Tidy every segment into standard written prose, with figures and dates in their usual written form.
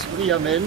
Saint-Esprit, Amen.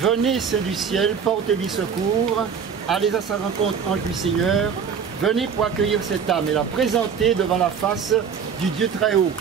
Venez, c'est du ciel, portez-lui secours, allez à sa rencontre, ange du Seigneur, venez pour accueillir cette âme et la présenter devant la face du Dieu très haut.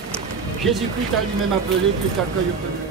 Jésus-Christ a lui-même appelé, tu t'accueilles auprès de lui.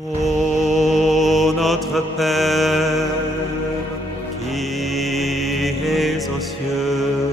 Ô notre Père, qui es aux cieux,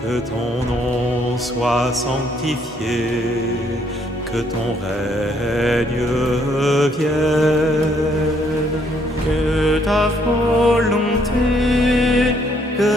que ton nom soit sanctifié, que ton règne vienne, que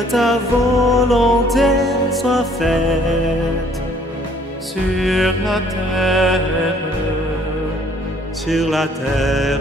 ta volonté soit faite sur la terre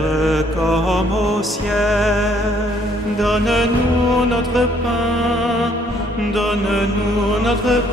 comme au ciel. Donne-nous notre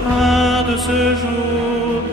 pain de ce jour.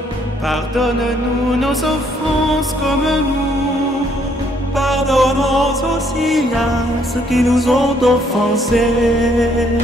Pardonne-nous nos offenses comme nous pardonnons aussi à ceux qui nous ont offensés.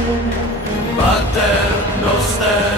Pater noster,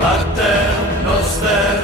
Pater noster,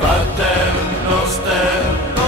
Pater noster, oh,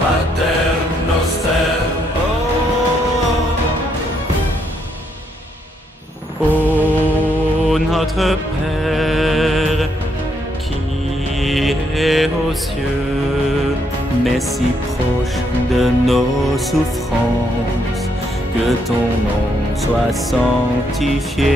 Pater noster, oh. Ô notre Père, qui est aux cieux, mais si proche de nos souffrances, que ton nom soit sanctifié.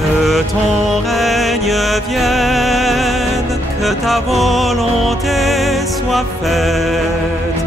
que ton règne vienne, que ta volonté soit faite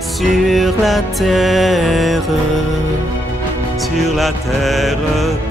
sur la terre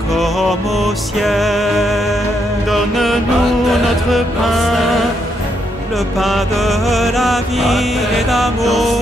comme au ciel. Donne-nous notre pain, le pain de la vie et d'amour.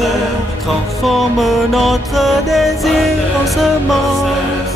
transforme notre désir en semence,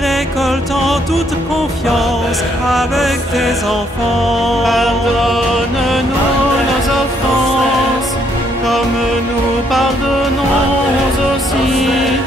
Récoltant toute confiance avec tes enfants. pardonne-nous nos offenses, comme nous pardonnons aussi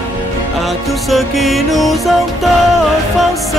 à tous ceux qui nous ont offensés.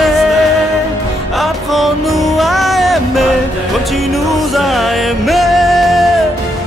Apprends-nous à aimer comme tu nous as aimés.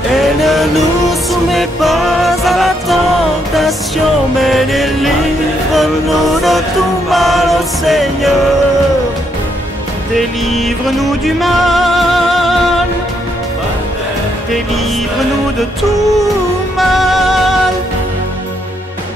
Et ne nous soumets pas à la tentation, mais délivre-nous de tout mal, ô Seigneur. Délivre-nous du mal, délivre-nous de tout mal.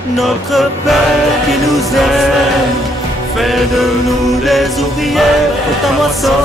Notre Père qui nous aime, fais de nous des ouvriers pour ta moisson.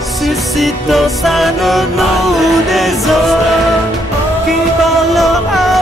Suscite au sein de nous des hommes qui parlent à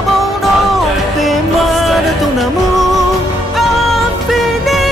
mon nom, témoins de ton amour infini.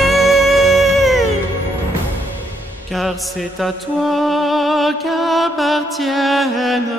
Car c'est à toi qu'appartiennent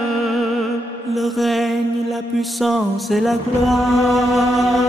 le règne, la puissance et la gloire.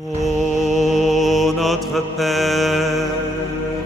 Ô notre Père,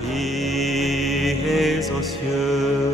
qui es aux cieux,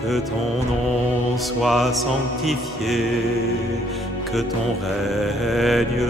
que ton nom soit sanctifié, que ton règne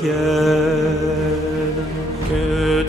vienne, Que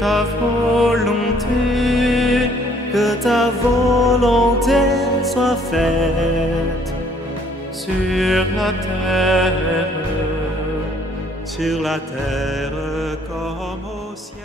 ta volonté soit faite sur la terre comme au ciel.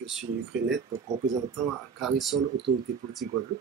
Je suis Frenette, représentant à Carissol Autorité Politique Guadeloupe.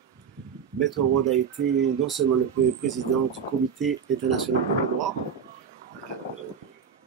Maître Rode a été non seulement le premier président du Comité international pour le droit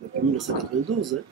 depuis 1992,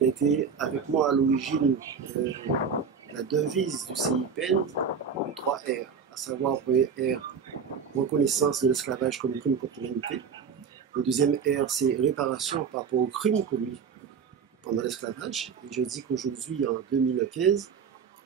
il a été avec moi à l'origine de la devise du CIPN, les 3 R, à savoir, premier R, reconnaissance de l'esclavage comme crime contre l'humanité. Le deuxième R, c'est réparation par rapport aux crimes commis pendant l'esclavage. Et je dis qu'aujourd'hui, en 2015,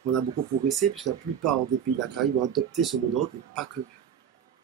on a beaucoup progressé, puisque la plupart des pays de la Caraïbe ont adopté ce mot d'ordre, et pas que.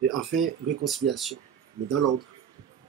Et enfin, réconciliation, mais dans l'ordre.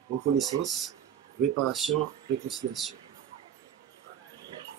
Reconnaissance, réparation, réconciliation.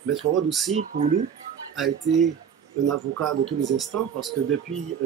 Maître Rod aussi, pour nous, a été un avocat de tous les instants, parce que depuis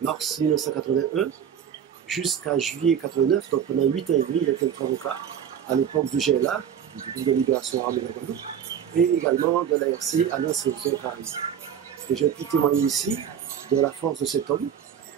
mars 1981 jusqu'à juillet 1989, donc pendant 8 ans et demi, il était notre avocat à l'époque du GLA, du groupe de libération armée de la Guadeloupe, et également de l'ARC, Alliance Révolutionnaire Caraïbe. Et j'ai pu témoigner ici de la force de cet homme,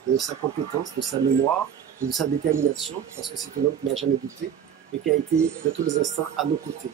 de sa compétence, de sa mémoire, de sa détermination, parce que c'est un homme qui n'a jamais douté et qui a été de tous les instants à nos côtés.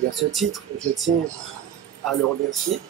Et à ce titre, je tiens à le remercier.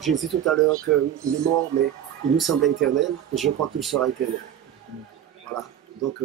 J'ai dit tout à l'heure qu'il est mort, mais il nous semblait éternel, et je crois qu'il sera éternel. Voilà, donc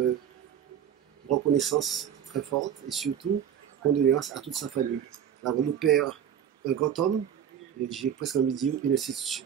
reconnaissance très forte, et surtout condoléances à toute sa famille. La Guadeloupe perd un grand homme, et j'ai presque envie de dire une institution.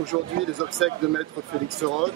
Aujourd'hui, les obsèques de Maître Félix Rod,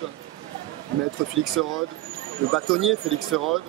le bâtonnier Félix Rod,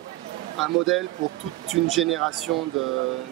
un modèle pour toute une génération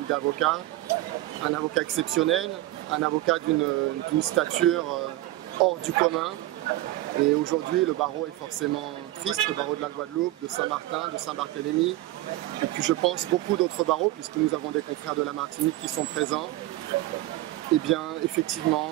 d'avocats, un avocat exceptionnel, un avocat d'une stature hors du commun. Et aujourd'hui, le barreau est forcément triste, le barreau de la Guadeloupe, de Saint-Martin, de Saint-Barthélemy, et puis je pense beaucoup d'autres barreaux, puisque nous avons des confrères de la Martinique qui sont présents. Eh bien, effectivement,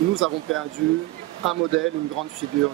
nous avons perdu un modèle, une grande figure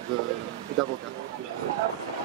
d'avocat.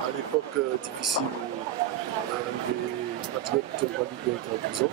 À l'époque difficile où les patriotes guadeloupéens étaient en prison,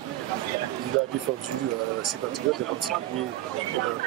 il a défendu ses patriotes, en particulier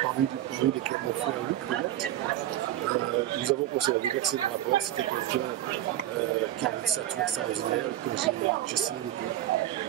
parmi lesquels mon frère Luc Renette. Nous avons conservé d'excellents rapports. C'était quelqu'un qui avait une stature extraordinaire, que j'ai signé beaucoup.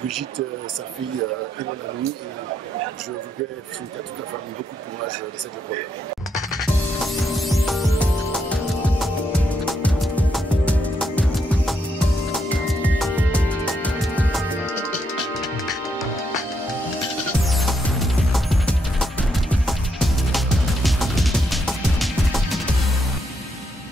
Brigitte, sa fille, est mon amie, et je voudrais souhaiter à toute la famille beaucoup de courage dans cette épreuve.